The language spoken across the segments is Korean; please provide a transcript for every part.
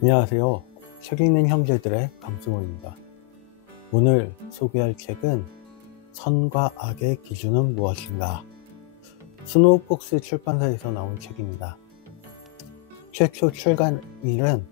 안녕하세요. 책 읽는 형제들의 강승호입니다. 오늘 소개할 책은 선과 악의 기준은 무엇인가? 스노우폭스 출판사에서 나온 책입니다. 최초 출간일은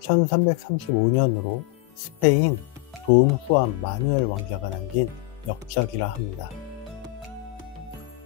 1335년으로 스페인 도움 후안 마누엘 왕자가 남긴 역작이라 합니다.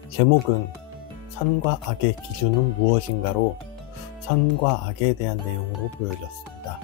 제목은 선과 악의 기준은 무엇인가로 선과 악에 대한 내용으로 보여졌습니다.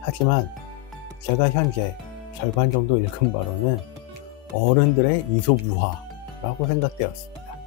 하지만 제가 현재 절반 정도 읽은 바로는 어른들의 이솝우화라고 생각되었습니다.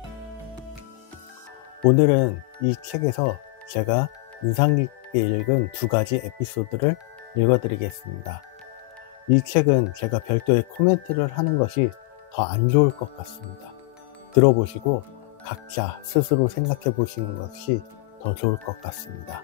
오늘은 이 책에서 제가 인상 깊게 읽은 두 가지 에피소드를 읽어드리겠습니다. 이 책은 제가 별도의 코멘트를 하는 것이 더 안 좋을 것 같습니다. 들어보시고 각자 스스로 생각해 보시는 것이 더 좋을 것 같습니다.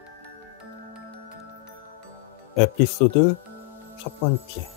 에피소드 첫 번째.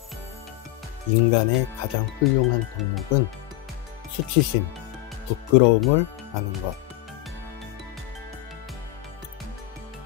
인간의 가장 훌륭한 덕목은 수치심, 부끄러움을 아는 것.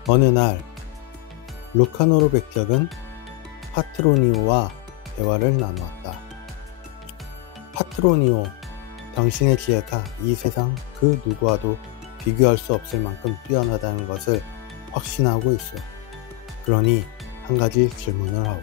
어느 날 루카노르 백작은 파트로니오와 대화를 나누었다. 파트로니오, 당신의 지혜가 이 세상 그 누구와도 비교할 수 없을 만큼 뛰어나다는 것을 확신하고 있어. 그러니 한 가지 질문을 하오.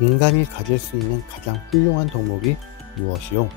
인간이 가질 수 있는 가장 훌륭한 덕목이 무엇이오?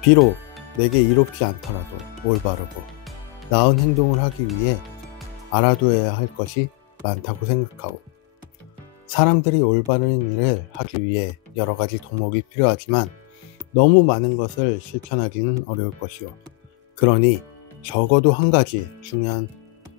비록 내게 이롭지 않더라도 올바르고 나은 행동을 하기 위해 알아둬야 할 것이 많다고 생각하오. 사람들이 올바른 일을 하기 위해 여러 가지 덕목이 필요하지만 너무 많은 것을 실천하기는 어려울 것이오. 그러니 적어도 한 가지 중요한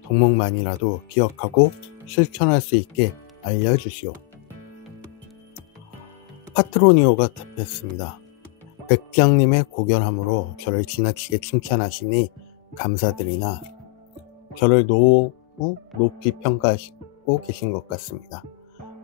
덕목만이라도 기억하고 실천할 수 있게 알려주시오. 파트로니오가 답했습니다. 백장님의 고견함으로 저를 지나치게 칭찬하시니 감사드리나 저를 너무 높이 평가하시고 계신 것 같습니다.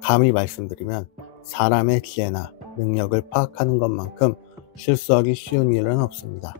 감히 말씀드리면 사람의 지혜나 능력을 파악하는 것만큼 실수하기 쉬운 일은 없습니다.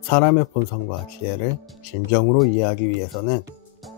사람의 본성과 지혜를 진정으로 이해하기 위해서는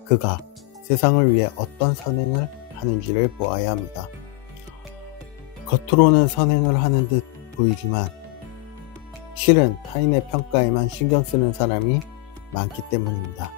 그가 세상을 위해 어떤 선행을 하는지를 보아야 합니다. 겉으로는 선행을 하는 듯 보이지만 실은 타인의 평가에만 신경 쓰는 사람이 많기 때문입니다.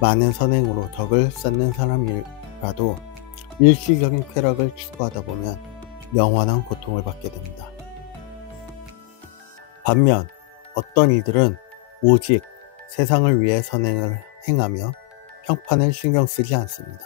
많은 선행으로 덕을 쌓는 사람이라도 일시적인 쾌락을 추구하다 보면 영원한 고통을 받게 됩니다. 반면 어떤 이들은 오직 세상을 위해 선행을 행하며 평판을 신경 쓰지 않습니다.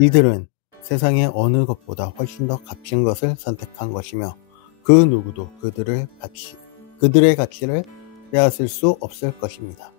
이들은 세상의 어느 것보다 훨씬 더 값진 것을 선택한 것이며 그 누구도 그들의 가치를 빼앗을 수 없을 것입니다.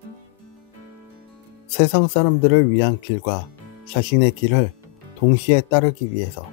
세상 사람들을 위한 길과 자신의 길을 동시에 따르기 위해서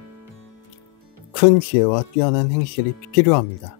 큰 지혜와 뛰어난 행실이 필요합니다.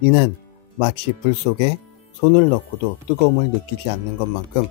이는 마치 불 속에 손을 넣고도 뜨거움을 느끼지 않는 것만큼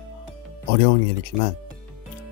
어려운 일이지만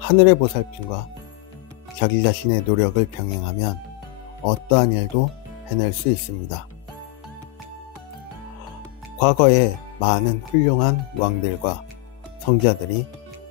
하늘의 보살핌과 자기 자신의 노력을 병행하면 어떠한 일도 해낼 수 있습니다. 과거에 많은 훌륭한 왕들과 성자들이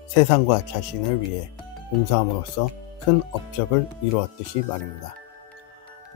세상과 자신을 위해 봉사함으로써 큰 업적을 이루었듯이 말입니다.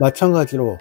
마찬가지로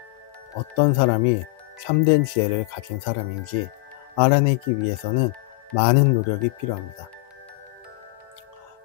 어떤 사람이 참된 지혜를 가진 사람인지 알아내기 위해서는 많은 노력이 필요합니다.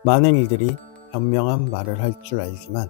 많은 이들이 현명한 말을 할 줄 알지만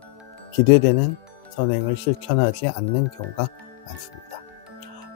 기대되는 선행을 실천하지 않는 경우가 많습니다.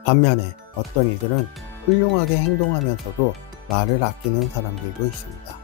반면에 어떤 이들은 훌륭하게 행동하면서도 말을 아끼는 사람들도 있습니다.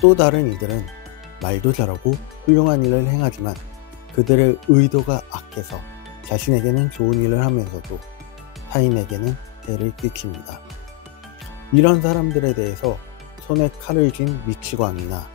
또 다른 이들은 말도 잘하고 훌륭한 일을 행하지만 그들의 의도가 악해서 자신에게는 좋은 일을 하면서도 타인에게는 해를 끼칩니다. 이런 사람들에 대해서 손에 칼을 쥔 미치광이나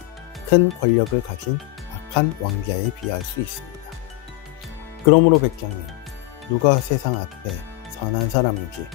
큰 권력을 가진 악한 왕자에 비할 수 있습니다. 그러므로 백장님, 누가 세상 앞에 선한 사람인지,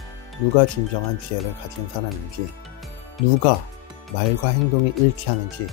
누가 진정한 지혜를 가진 사람인지, 누가 말과 행동이 일치하는지,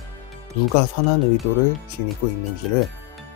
누가 선한 의도를 지니고 있는지를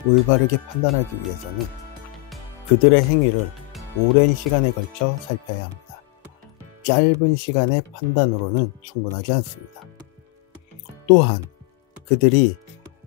올바르게 판단하기 위해서는 그들의 행위를 오랜 시간에 걸쳐 살펴야 합니다. 짧은 시간의 판단으로는 충분하지 않습니다. 또한 그들이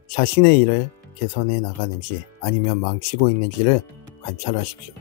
자신의 일을 개선해 나가는지 아니면 망치고 있는지를 관찰하십시오.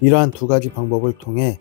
이러한 두 가지 방법을 통해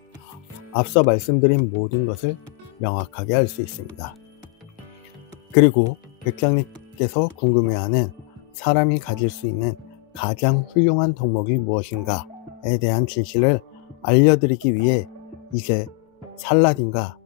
앞서 말씀드린 모든 것을 명확하게 알 수 있습니다. 그리고 백장님께서 궁금해하는 사람이 가질 수 있는 가장 훌륭한 덕목이 무엇인가에 대한 진실을 알려드리기 위해 이제 살라딘과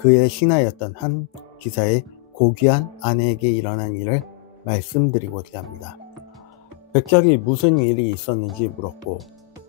그의 신하였던 한 기사의 고귀한 아내에게 일어난 일을 말씀드리고자 합니다. 백작이 무슨 일이 있었는지 물었고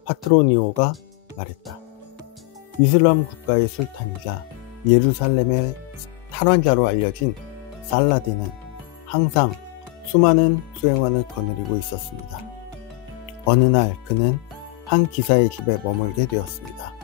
파트로니오가 말했다. 이슬람 국가의 술탄이자 예루살렘의 탈환자로 알려진 살라딘은 항상 수많은 수행원을 거느리고 있었습니다. 어느 날 그는 한 기사의 집에 머물게 되었습니다.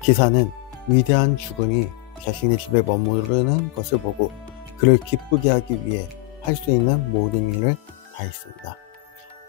기사는 위대한 주군이 자신의 집에 머무르는 것을 보고 그를 기쁘게 하기 위해 할 수 있는 모든 일을 다했습니다.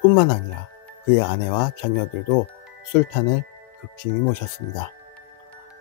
뿐만 아니라 그의 아내와 자녀들도 술탄을 극진히 모셨습니다.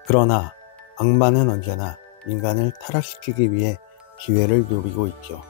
그러나 악마는 언제나 인간을 타락시키기 위해 기회를 노리고 있죠.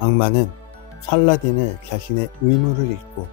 악마는 살라딘을 자신의 의무를 잊고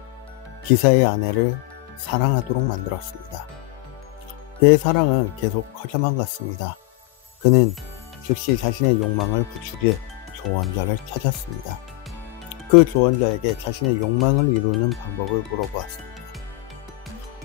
기사의 아내를 사랑하도록 만들었습니다. 그의 사랑은 계속 커져만 갔습니다. 그는 즉시 자신의 욕망을 부추길 조언자를 찾았습니다. 그 조언자에게 자신의 욕망을 이루는 방법을 물어보았습니다.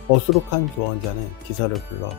어수룩한 조언자는 기사를 불러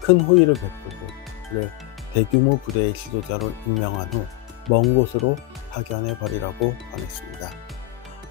큰 호의를 베풀고 그를 대규모 부대의 지도자로 임명한 후 먼 곳으로 파견해 버리라고 권했습니다.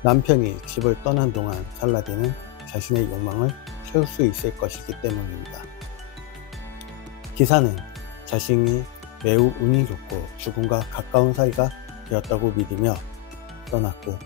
남편이 집을 떠난 동안 살라딘은 자신의 욕망을 채울 수 있을 것이기 때문입니다. 기사는 자신이 매우 운이 좋고 죽음과 가까운 사이가 되었다고 믿으며 떠났고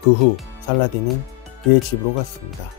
그 후 살라딘은 그의 집으로 갔습니다.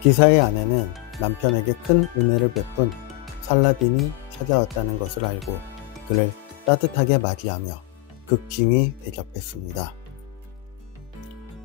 기사의 아내는 남편에게 큰 은혜를 베푼 살라딘이 찾아왔다는 것을 알고 그를 따뜻하게 맞이하며 극진히 대접했습니다.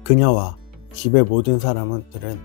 그녀와 집의 모든 사람들은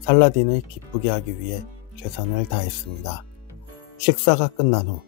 살라딘을 기쁘게 하기 위해 최선을 다했습니다. 식사가 끝난 후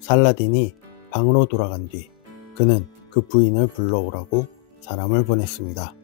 살라딘이 방으로 돌아간 뒤 그는 그 부인을 불러오라고 사람을 보냈습니다.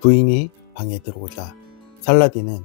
부인이 방에 들어오자 살라딘은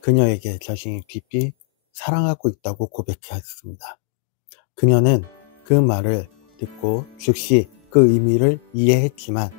그녀에게 자신이 깊이 사랑하고 있다고 고백했습니다. 그녀는 그 말을 듣고 즉시 그 의미를 이해했지만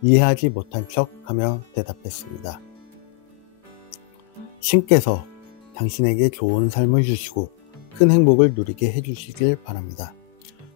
이해하지 못한 척 하며 대답했습니다. 신께서 당신에게 좋은 삶을 주시고 큰 행복을 누리게 해주시길 바랍니다.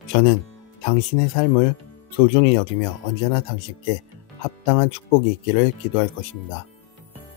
저는 당신의 삶을 소중히 여기며 언제나 당신께 합당한 축복이 있기를 기도할 것입니다.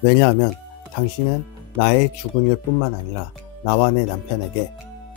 왜냐하면 당신은 나의 주군일 뿐만 아니라 나와 내 남편에게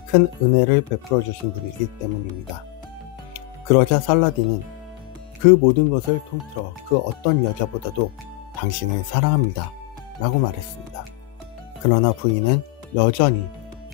큰 은혜를 베풀어 주신 분이기 때문입니다. 그러자 살라딘은 그 모든 것을 통틀어 그 어떤 여자보다도 당신을 사랑합니다 라고 말했습니다. 그러나 부인은 여전히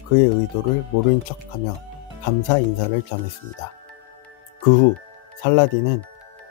그의 의도를 모른 척하며 감사 인사를 전했습니다. 그 후 살라딘은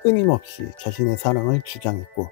끊임없이 자신의 사랑을 주장했고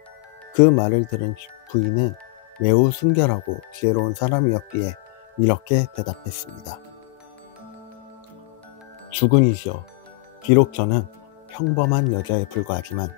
그 말을 들은 부인은 매우 순결하고 지혜로운 사람이었기에 이렇게 대답했습니다. 주군이시여, 비록 저는 평범한 여자에 불과하지만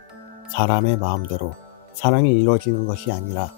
사람의 마음대로 사랑이 이루어지는 것이 아니라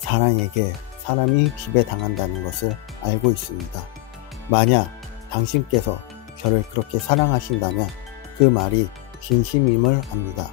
사랑에게 사람이 지배당한다는 것을 알고 있습니다. 만약 당신께서 저를 그렇게 사랑하신다면 그 말이 진심임을 압니다.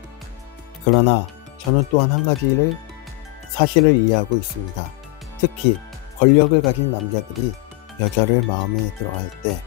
그러나 저는 또한 한 가지를 사실을 이해하고 있습니다. 특히 권력을 가진 남자들이 여자를 마음에 들어할 때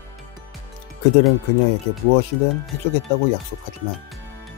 그들은 그녀에게 무엇이든 해주겠다고 약속하지만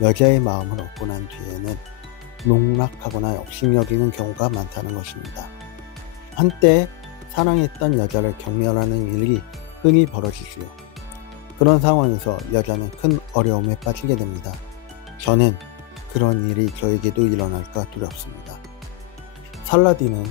여자의 마음을 얻고 난 뒤에는 농락하거나 업신여기는 경우가 많다는 것입니다. 한때 사랑했던 여자를 경멸하는 일이 흔히 벌어지지요. 그런 상황에서 여자는 큰 어려움에 빠지게 됩니다. 저는 그런 일이 저에게도 일어날까 두렵습니다. 살라딘은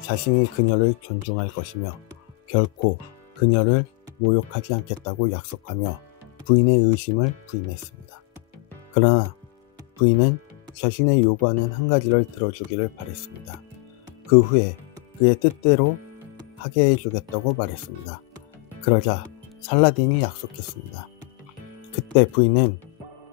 자신이 그녀를 존중할 것이며 결코 그녀를 모욕하지 않겠다고 약속하며 부인의 의심을 부인했습니다. 그러나 부인은 자신의 요구하는 한 가지를 들어주기를 바랬습니다. 그 후에 그의 뜻대로 하게 해주겠다고 말했습니다. 그러자 살라딘이 약속했습니다. 그때 부인은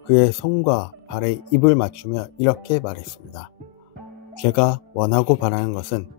그의 손과 발에 입을 맞추며 이렇게 말했습니다. 제가 원하고 바라는 것은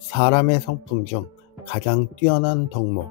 사람의 성품 중 가장 뛰어난 덕목,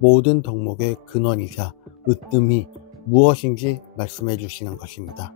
모든 덕목의 근원이자 으뜸이 무엇인지 말씀해 주시는 것입니다.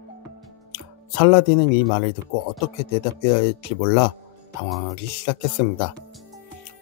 살라딘은 이 말을 듣고 어떻게 대답해야 할지 몰라 당황하기 시작했습니다.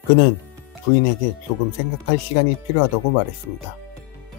그는 부인에게 조금 생각할 시간이 필요하다고 말했습니다.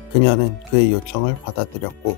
그녀는 그의 요청을 받아들였고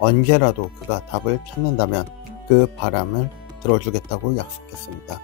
언제라도 그가 답을 찾는다면 그 바람을 들어주겠다고 약속했습니다.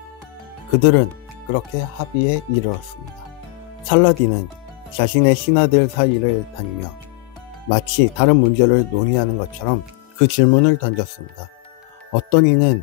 그들은 그렇게 합의에 이르렀습니다. 살라딘은 자신의 신하들 사이를 다니며 마치 다른 문제를 논의하는 것처럼 그 질문을 던졌습니다. 어떤 이는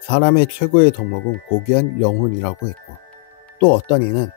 사람의 최고의 덕목은 고귀한 영혼이라고 했고, 또 어떤 이는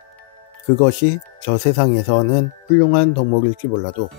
그것이 저 세상에서는 훌륭한 덕목일지 몰라도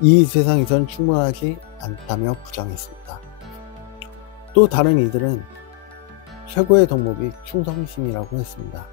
이 세상에선 충분하지 않다며 부정했습니다. 또 다른 이들은 최고의 덕목이 충성심이라고 했습니다.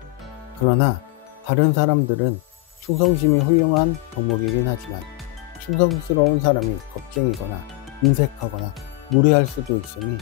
그러나 다른 사람들은 충성심이 훌륭한 덕목이긴 하지만 충성스러운 사람이 겁쟁이거나 인색하거나 무례할 수도 있으니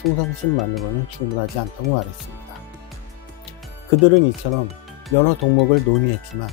충성심만으로는 충분하지 않다고 말했습니다. 그들은 이처럼 여러 덕목을 논의했지만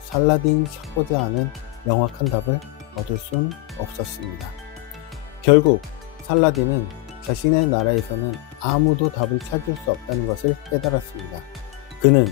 살라딘이 찾고자 하는 명확한 답을 얻을 수는 없었습니다. 결국 살라딘은 자신의 나라에서는 아무도 답을 찾을 수 없다는 것을 깨달았습니다. 그는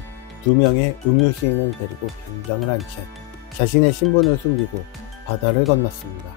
2명의 음유시인을 데리고 변장을 한 채 자신의 신분을 숨기고 바다를 건넜습니다.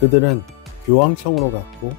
그들은 교황청으로 갔고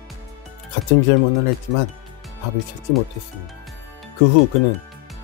같은 질문을 했지만 답을 찾지 못했습니다. 그 후 그는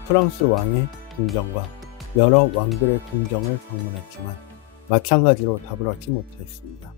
프랑스 왕의 궁정과 여러 왕들의 궁정을 방문했지만 마찬가지로 답을 얻지 못했습니다.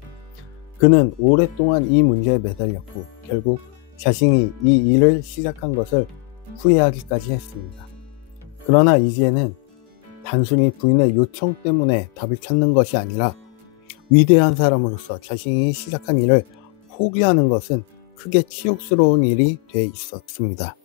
그는 오랫동안 이 문제에 매달렸고 결국 자신이 이 일을 시작한 것을 후회하기까지 했습니다. 그러나 이제는 단순히 부인의 요청 때문에 답을 찾는 것이 아니라 위대한 사람으로서 자신이 시작한 일을 포기하는 것은 크게 치욕스러운 일이 돼 있었습니다.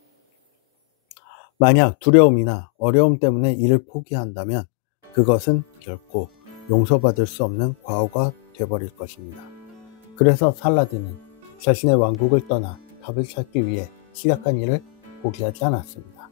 만약 두려움이나 어려움 때문에 일을 포기한다면 그것은 결코 용서받을 수 없는 과오가 되어버릴 것입니다. 그래서 살라딘은 자신의 왕국을 떠나 답을 찾기 위해 시작한 일을 포기하지 않았습니다.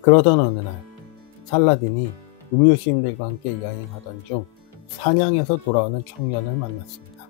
그러던 어느 날 살라딘이 음유시인들과 함께 여행하던 중 사냥에서 돌아오는 청년을 만났습니다.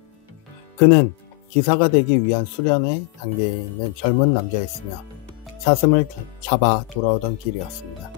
그는 기사가 되기 위한 수련의 단계에 있는 젊은 남자였으며 사슴을 잡아 돌아오던 길이었습니다.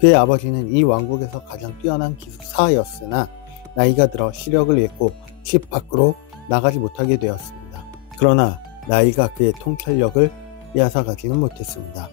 그의 아버지는 이 왕국에서 가장 뛰어난 기사였으나 나이가 들어 시력을 잃고 집 밖으로 나가지 못하게 되었습니다. 그러나 나이가 그의 통찰력을 빼앗아가지는 못했습니다.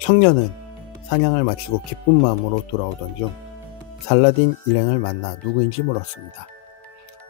청년은 사냥을 마치고 기쁜 마음으로 돌아오던 중 살라딘 일행을 만나 누구인지 물었습니다.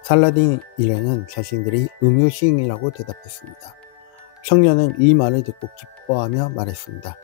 살라딘 일행은 자신들이 음유시인이라고 대답했습니다. 청년은 이 말을 듣고 기뻐하며 말했습니다.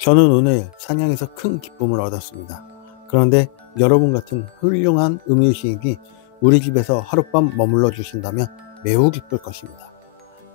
저는 오늘 사냥에서 큰 기쁨을 얻었습니다. 그런데 여러분 같은 훌륭한 음유시인이 우리 집에서 하룻밤 머물러 주신다면 매우 기쁠 것입니다.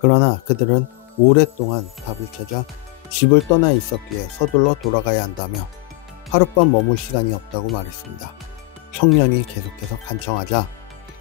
그러나 그들은 오랫동안 답을 찾아 집을 떠나 있었기에 서둘러 돌아가야 한다며 하룻밤 머물 시간이 없다고 말했습니다. 청년이 계속해서 간청하자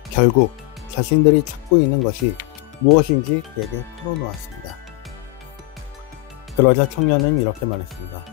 결국 자신들이 찾고 있는 것이 무엇인지 그에게 풀어놓았습니다. 그러자 청년은 이렇게 말했습니다.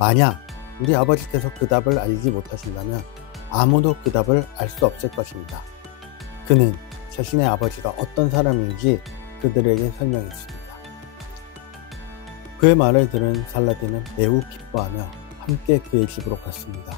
만약 우리 아버지께서 그 답을 알지 못하신다면 아무도 그 답을 알 수 없을 것입니다. 그는 자신의 아버지가 어떤 사람인지 그들에게 설명했습니다. 그의 말을 들은 살라딘은 매우 기뻐하며 함께 그의 집으로 갔습니다.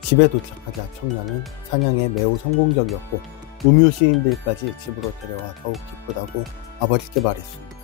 집에 도착하자 청년은 사냥에 매우 성공적이었고 음유시인들까지 집으로 데려와 더욱 기쁘다고 아버지께 말했습니다.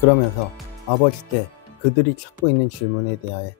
그러면서 아버지께 그들이 찾고 있는 질문에 대하여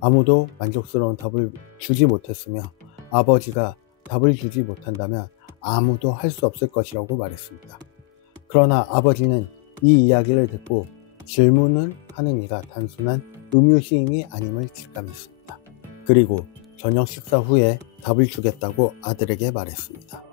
아무도 만족스러운 답을 주지 못했으며 아버지가 답을 주지 못한다면 아무도 할 수 없을 것이라고 말했습니다. 그러나 아버지는 이 이야기를 듣고 질문을 하는 이가 단순한 음유시인이 아님을 직감했습니다. 그리고 저녁 식사 후에 답을 주겠다고 아들에게 말했습니다.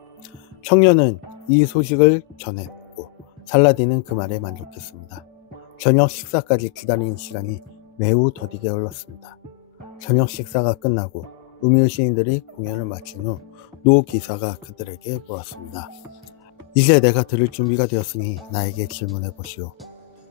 청년은 이 소식을 전했고 살라딘은 그 말에 만족했습니다. 저녁 식사까지 기다린 시간이 매우 더디게 흘렀습니다. 저녁 식사가 끝나고 음유시인들이 공연을 마친 후 노 기사가 그들에게 물었습니다. 이제 내가 들을 준비가 되었으니 나에게 질문해 보시오.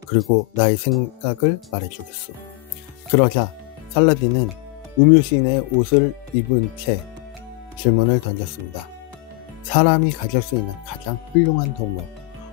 그리고 나의 생각을 말해주겠소. 그러자 살라딘은 음유시인의 옷을 입은 채 질문을 던졌습니다. 사람이 가질 수 있는 가장 훌륭한 덕목,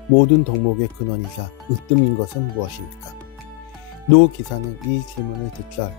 모든 덕목의 근원이자 으뜸인 것은 무엇입니까? 노 기사는 이 질문을 듣자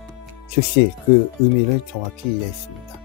즉시 그 의미를 정확히 이해했습니다.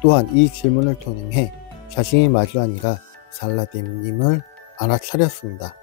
또한 이 질문을 통해 자신이 마주한 이가 살라딘님을 알아차렸습니다.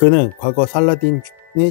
그는 과거 살라딘의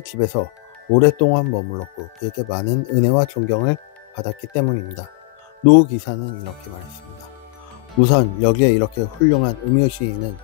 집에서 오랫동안 머물렀고 그에게 많은 은혜와 존경을 받았기 때문입니다. 노 기사는 이렇게 말했습니다. 우선 여기에 이렇게 훌륭한 음유시인은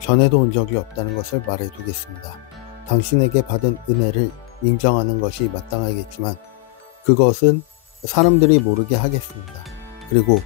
전에도 온 적이 없다는 것을 말해두겠습니다. 당신에게 받은 은혜를 인정하는 것이 마땅하겠지만 그것은 사람들이 모르게 하겠습니다. 그리고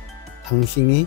당신이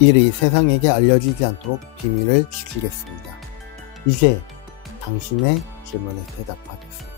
일이 세상에게 알려지지 않도록 비밀을 지키겠습니다. 이제 당신의 질문에 대답하겠습니다.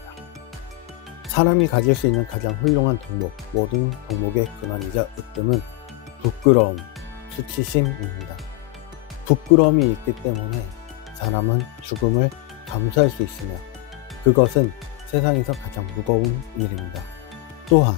사람이 가질 수 있는 가장 훌륭한 덕목, 모든 덕목의 근원이자 으뜸은 부끄러움, 수치심입니다. 부끄러움이 있기 때문에 사람은 죽음을 감수할 수 있으며 그것은 세상에서 가장 무거운 일입니다. 또한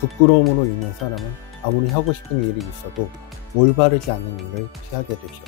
부끄러움으로 인해 사람은 아무리 하고 싶은 일이 있어도 올바르지 않은 일을 피하게 되죠.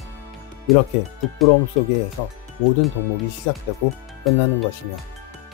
이렇게 부끄러움 속에서 모든 덕목이 시작되고 끝나는 것이며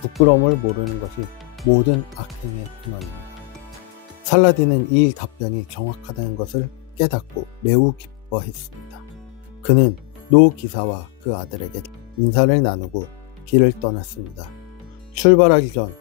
부끄러움을 모르는 것이 모든 악행의 근원입니다. 살라딘은 이 답변이 정확하다는 것을 깨닫고 매우 기뻐했습니다. 그는 노 기사와 그 아들에게 인사를 나누고 길을 떠났습니다. 출발하기 전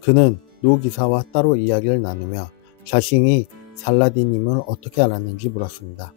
그는 노 기사와 따로 이야기를 나누며 자신이 살라딘님을 어떻게 알았는지 물었습니다.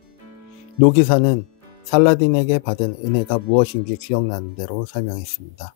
노 기사는 살라딘에게 받은 은혜가 무엇인지 기억나는 대로 설명했습니다.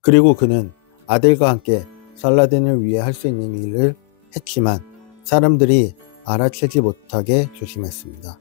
그리고 그는 아들과 함께 살라딘을 위해 할 수 있는 일을 했지만 사람들이 알아채지 못하게 조심했습니다.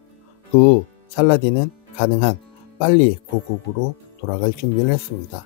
그 후 살라딘은 가능한 빨리 고국으로 돌아갈 준비를 했습니다.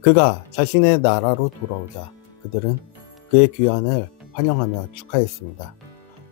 그가 자신의 나라로 돌아오자 그들은 그의 귀환을 환영하며 축하했습니다.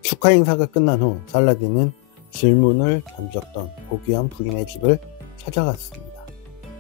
축하 행사가 끝난 후 살라딘은 질문을 던졌던 고귀한 부인의 집을 찾아갔습니다.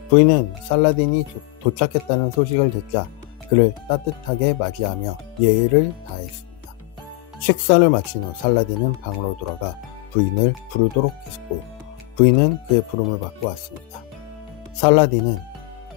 부인은 살라딘이 도착했다는 소식을 듣자 그를 따뜻하게 맞이하며 예의를 다했습니다. 식사를 마친 후 살라딘은 방으로 돌아가 부인을 부르도록 했고 부인은 그의 부름을 받고 왔습니다. 살라딘은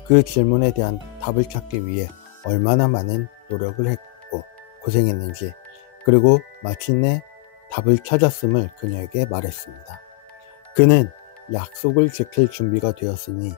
그 질문에 대한 답을 찾기 위해 얼마나 많은 노력을 했고 고생했는지 그리고 마침내 답을 찾았음을 그녀에게 말했습니다. 그는 약속을 지킬 준비가 되었으니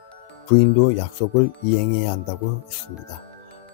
부인도 약속을 이행해야 한다고 했습니다.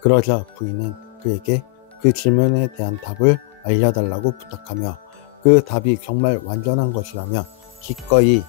그러자 부인은 그에게 그 질문에 대한 답을 알려달라고 부탁하며 그 답이 정말 완전한 것이라면 기꺼이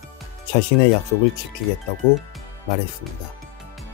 자신의 약속을 지키겠다고 말했습니다.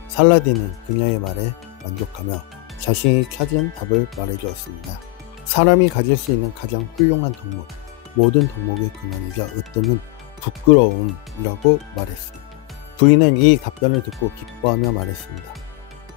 살라딘은 그녀의 말에 만족하며 자신이 찾은 답을 말해주었습니다. 사람이 가질 수 있는 가장 훌륭한 덕목, 모든 덕목의 근원이자 으뜸은 부끄러움이라고 말했습니다. 부인은 이 답변을 듣고 기뻐하며 말했습니다.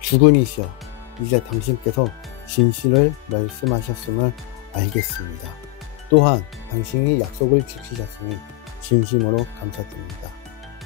주군이시여, 이제 당신께서 진실을 말씀하셨음을 알겠습니다. 또한 당신이 약속을 지키셨으니 진심으로 감사드립니다.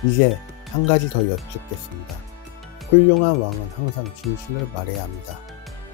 이제 한 가지 더 여쭙겠습니다. 훌륭한 왕은 항상 진실을 말해야 합니다.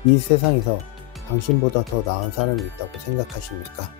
이 세상에서 당신보다 더 나은 사람이 있다고 생각하십니까?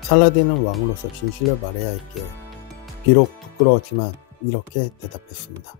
살라딘은 왕으로서 진실을 말해야 했기에 비록 부끄러웠지만 이렇게 대답했습니다.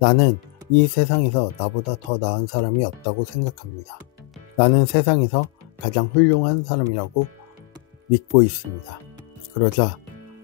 나는 이 세상에서 나보다 더 나은 사람이 없다고 생각합니다. 나는 세상에서 가장 훌륭한 사람이라고 믿고 있습니다. 그러자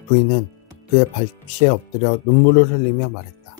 부인은 그의 발치에 엎드려 눈물을 흘리며 말했다.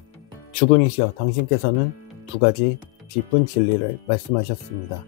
주군이시여, 당신께서는 두 가지 깊은 진리를 말씀하셨습니다.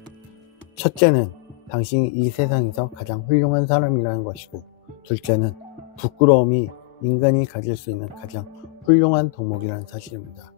첫째는 당신이 이 세상에서 가장 훌륭한 사람이라는 것이고, 둘째는 부끄러움이 인간이 가질 수 있는 가장 훌륭한 덕목이라는 사실입니다.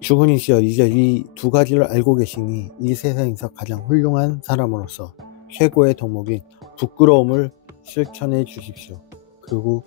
주군이시여, 이제 이 두 가지를 알고 계시니 이 세상에서 가장 훌륭한 사람으로서 최고의 덕목인 부끄러움을 실천해 주십시오. 그리고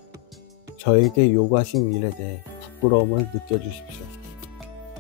저에게 요구하신 일에 대해 부끄러움을 느껴주십시오.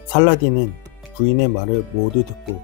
살라딘은 부인의 말을 모두 듣고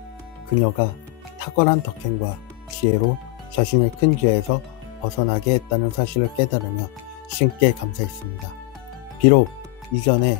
그녀가 탁월한 덕행과 지혜로 자신을 큰 죄에서 벗어나게 했다는 사실을 깨달으며 신께 감사했습니다. 비록 이전에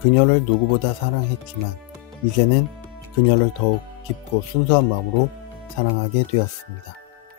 그녀를 누구보다 사랑했지만 이제는 그녀를 더욱 깊고 순수한 마음으로 사랑하게 되었습니다.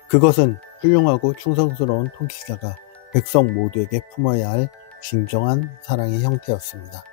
그것은 훌륭하고 충성스러운 통치자가 백성 모두에게 품어야 할 진정한 사랑의 형태였습니다.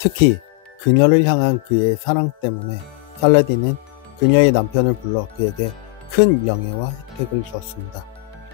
특히 그녀를 향한 그의 사랑 때문에 살라딘은 그녀의 남편을 불러 그에게 큰 명예와 혜택을 주었습니다.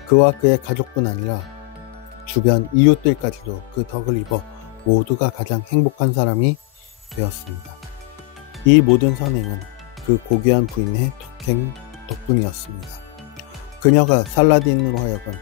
그와 그의 가족뿐 아니라 주변 이웃들까지도 그 덕을 입어 모두가 가장 행복한 사람이 되었습니다. 이 모든 선행은 그 고귀한 부인의 덕행 덕분이었습니다. 그녀가 살라딘으로 하여금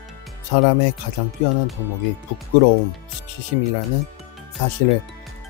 사람의 가장 뛰어난 덕목이 부끄러움, 수치심이라는 사실을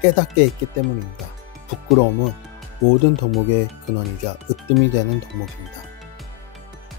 깨닫게 했기 때문입니다. 부끄러움은 모든 덕목의 근원이자 으뜸이 되는 덕목입니다.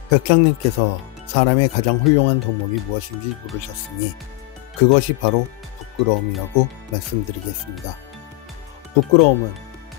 백장님께서 사람의 가장 훌륭한 덕목이 무엇인지 물으셨으니 그것이 바로 부끄러움이라고 말씀드리겠습니다. 부끄러움은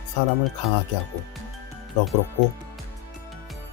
사람을 강하게 하고 너그럽고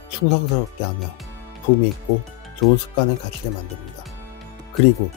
충성스럽게 하며 품위 있고 좋은 습관을 가지게 만듭니다. 그리고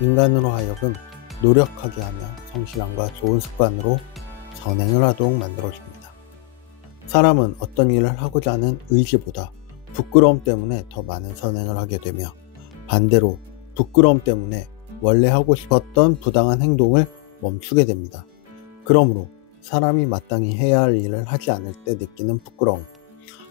인간으로 하여금 노력하게 하며 성실함과 좋은 습관으로 선행을 하도록 만들어줍니다. 사람은 어떤 일을 하고자 하는 의지보다 부끄러움 때문에 더 많은 선행을 하게 되며 반대로 부끄러움 때문에 원래 하고 싶었던 부당한 행동을 멈추게 됩니다. 그러므로 사람이 마땅히 해야 할 일을 하지 않을 때 느끼는 부끄러움,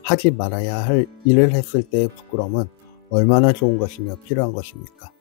하지 말아야 할 일을 했을 때의 부끄러움은 얼마나 좋은 것이며 필요한 것입니까?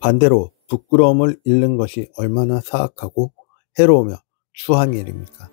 반대로 부끄러움을 잃는 것이 얼마나 사악하고 해로우며 추한 일입니까?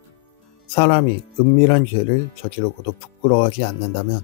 사람이 은밀한 죄를 저지르고도 부끄러워하지 않는다면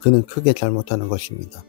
그는 크게 잘못하는 것입니다.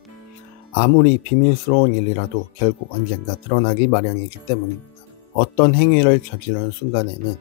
아무리 비밀스러운 일이라도 결국 언젠가 드러나기 마련이기 때문입니다. 어떤 행위를 저지르는 순간에는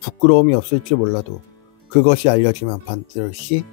부끄러움이 없을지 몰라도 그것이 알려지면 반드시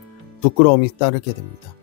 부끄러움이 따르게 됩니다.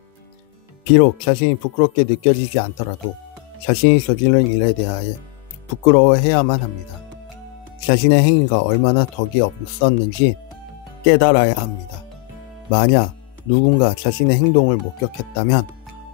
비록 자신이 부끄럽게 느껴지지 않더라도 자신이 저지른 일에 대하여 부끄러워해야만 합니다. 자신의 행위가 얼마나 덕이 없었는지 깨달아야 합니다. 만약 누군가 자신의 행동을 목격했다면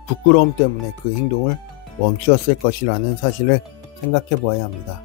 부끄러움 때문에 그 행동을 멈추었을 것이라는 사실을 생각해 보아야 합니다.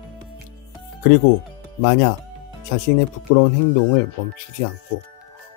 그리고 만약 자신의 부끄러운 행동을 멈추지 않고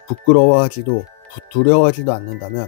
부끄러워하지도 두려워하지도 않는다면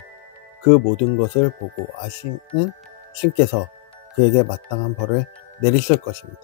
그 모든 것을 보고 아시는 신께서 그에게 마땅한 벌을 내리실 것입니다.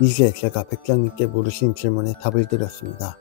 이제 제가 백장님께 물으신 질문에 답을 드렸습니다.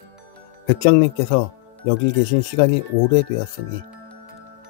백장님께서 여기 계신 시간이 오래되었으니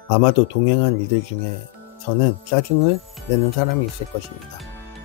아마도 동행한 이들 중에서는 짜증을 내는 사람이 있을 것입니다.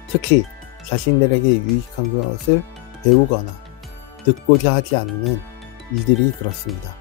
특히 자신들에게 유익한 것을 배우거나 듣고자 하지 않는 이들이 그렇습니다.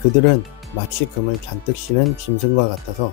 그들은 마치 금을 잔뜩 실은 짐승과 같아서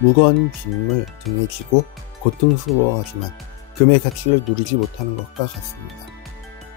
무거운 짐을 등에 지고 고통스러워하지만 금의 가치를 누리지 못하는 것과 같습니다.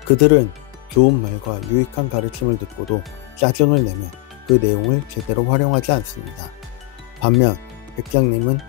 그들은 좋은 말과 유익한 가르침을 듣고도 짜증을 내며 그 내용을 제대로 활용하지 않습니다. 반면 백장님은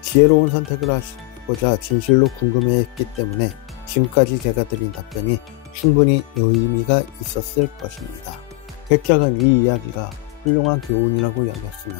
지혜로운 선택을 하시고자 진실로 궁금해했기 때문에 지금까지 제가 드린 답변이 충분히 의미가 있었을 것입니다. 백작은 이 이야기가 훌륭한 교훈이라고 여겼으며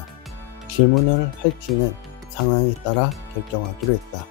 질문을 할지는 상황에 따라 결정하기로 했다.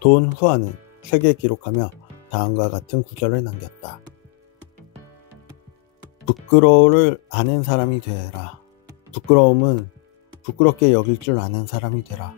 돈 후안은 책에 기록하며 다음과 같은 구절을 남겼다. 부끄러움을 아는 사람이 되라. 부끄러움은 부끄럽게 여길 줄 아는 사람이 되라.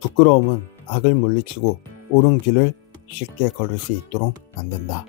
부끄러움은 악을 물리치고 옳은 길을 쉽게 걸을 수 있도록 만든다.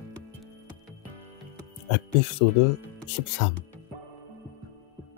에피소드 13.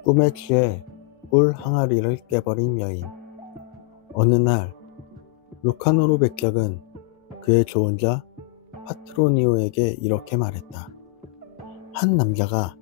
꿈에 취해 꿀 항아리를 깨버린 여인. 어느 날 루카노르 백작은 그의 조언자 파트로니오에게 이렇게 말했다. 한 남자가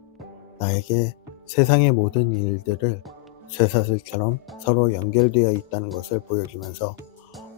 나에게 세상의 모든 일들을 쇠사슬처럼 서로 연결되어 있다는 것을 보여주면서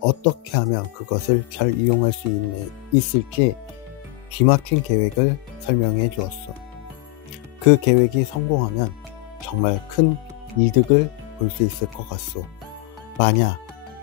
어떻게 하면 그것을 잘 이용할 수 있을지 기막힌 계획을 설명해 주었어. 그 계획이 성공하면 정말 큰 이득을 볼 수 있을 것 같소. 만약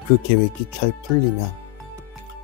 그 계획이 잘 풀리면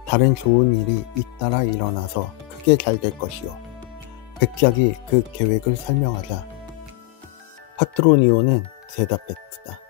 다른 좋은 일이 잇따라 일어나서 크게 잘 될 것이요. 백작이 그 계획을 설명하자 파트로니오는 대답했다.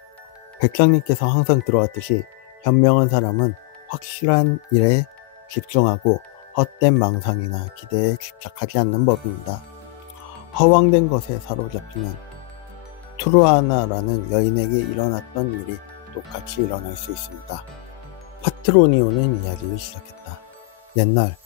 백작님께서 항상 들어왔듯이 현명한 사람은 확실한 일에 집중하고 헛된 망상이나 기대에 집착하지 않는 법입니다. 허황된 것에 사로잡히면 투르아나라는 여인에게 일어났던 일이 똑같이 일어날 수 있습니다. 파트로니오는 이야기를 시작했다. 옛날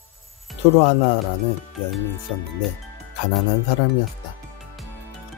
투르아나라는 여인이 있었는데 가난한 사람이었다.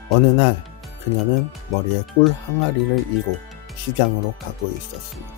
어느 날 그녀는 머리에 꿀 항아리를 이고 시장으로 가고 있었습니다.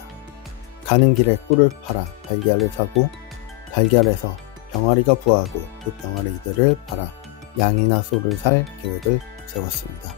가는 길에 꿀을 팔아 달걀을 사고 달걀에서 병아리가 부화하고 그 병아리들을 팔아 양이나 소를 살 계획을 세웠습니다.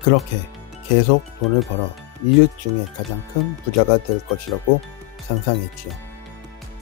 그렇게 계속 돈을 벌어 인류 중에 가장 큰 부자가 될 것이라고 상상했지요.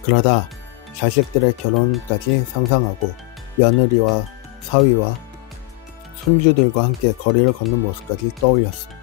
그러다 자식들의 결혼까지 상상하고 며느리와 사위와 손주들과 함께 거리를 걷는 모습까지 떠올렸습니다.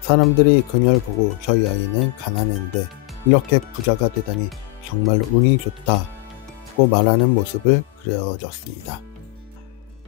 사람들이 그녀를 보고 저 여인은 가난했는데 이렇게 부자가 되다니 정말 운이 좋다고 말하는 모습을 그려졌습니다.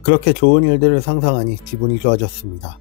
그렇게 좋은 일들을 상상하니 기분이 좋아졌습니다.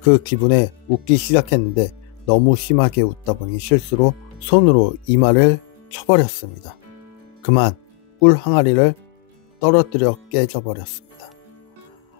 그 기분에 웃기 시작했는데 너무 심하게 웃다 보니 실수로 손으로 이마를 쳐버렸습니다. 그만 꿀 항아리를 떨어뜨려 깨져버렸습니다.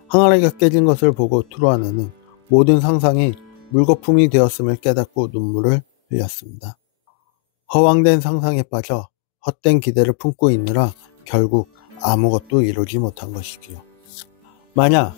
항아리가 깨진 것을 보고 투르아나는 모든 상상이 물거품이 되었음을 깨닫고 눈물을 흘렸습니다. 허황된 상상에 빠져 헛된 기대를 품고 있느라 결국 아무것도 이루지 못한 것이지요. 만약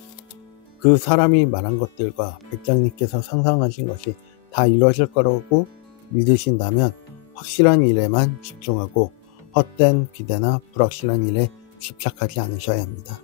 그 사람이 말한 것들과 백장님께서 상상하신 것이 다 이루어질 거라고 믿으신다면 확실한 일에만 집중하고 헛된 기대나 불확실한 일에 집착하지 않으셔야 합니다.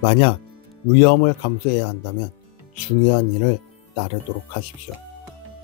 만약 위험을 감수해야 한다면 중요한 일을 따르도록 하십시오.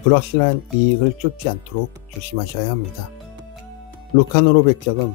불확실한 이익을 쫓지 않도록 조심하셔야 합니다. 루카노로 백작은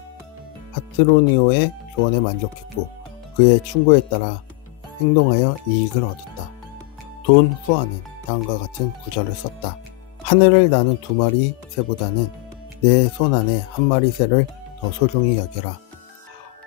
파트로니오의 조언에 만족했고 그의 충고에 따라 행동하여 이익을 얻었다. 돈 후아는 다음과 같은 구절을 썼다. 하늘을 나는 2마리 새보다는 내 손 안에 1마리 새를 더 소중히 여겨라.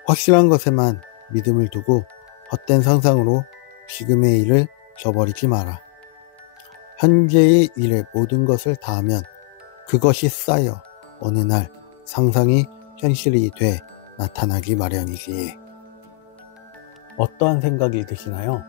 확실한 것에만 믿음을 두고 헛된 상상으로 지금의 일을 저버리지 마라. 현재의 일에 모든 것을 다하면 그것이 쌓여 어느 날 상상이 현실이 돼 나타나기 마련이지. 어떠한 생각이 드시나요?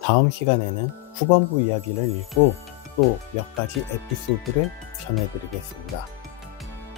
다음 시간에는 후반부 이야기를 읽고 또 몇 가지 에피소드를 전해드리겠습니다.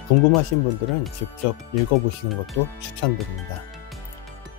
궁금하신 분들은 직접 읽어보시는 것도 추천드립니다.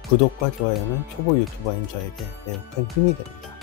구독과 좋아요는 초보 유튜버인 저에게 매우 큰 힘이 됩니다.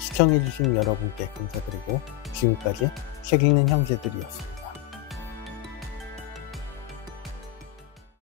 시청해주신 여러분께 감사드리고 지금까지 책 읽는 형제들이었습니다.